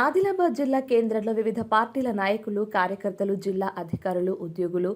ఆదిలాబాద్ జిల్లా కేంద్రంలో వివిధ పార్టీల నాయకులు, కార్యకర్తలు, జిల్లా అధికారులు, ఉద్యోగులు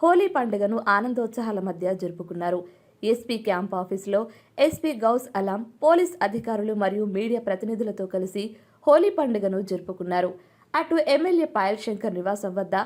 హోలీ పండుగను ఆనందోత్సాహాల మధ్య జరుపుకున్నారు. ఎస్పీ క్యాంప్ ఆఫీసులో ఎస్పీ గౌస్ అలాం, పోలీస్ అధికారులు మరియు మీడియా ప్రతినిధులతో కలిసి హోలీ పండుగను జరుపుకున్నారు. అటు ఎమ్మెల్యే పాయల్ శంకర్ నివాసం వద్ద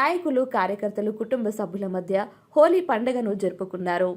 నాయకులు, కార్యకర్తలు, కుటుంబ సభ్యుల మధ్య హోలీ పండుగను జరుపుకున్నారు.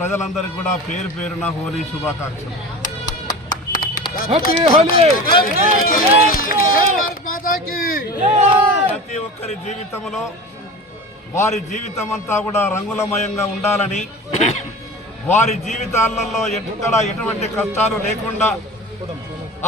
ప్రజలందరికీ కూడా పేరు పేరున హోలీ శుభాకాంక్షలు. ప్రతి ఒక్కరి జీవితంలో వారి జీవితం అంతా కూడా రంగులమయంగా ఉండాలని, వారి జీవితాలలో ఎటువంటి కష్టాలు లేకుండా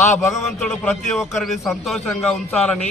ఆ భగవంతుడు ప్రతి ఒక్కరిని సంతోషంగా ఉంచాలని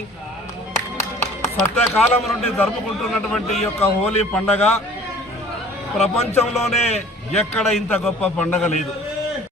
సత్యకాలం నుండి జరుపుకుంటున్నటువంటి ఈ యొక్క హోలీ పండగ ప్రపంచంలోనే ఎక్కడ ఇంత గొప్ప పండగ లేదు.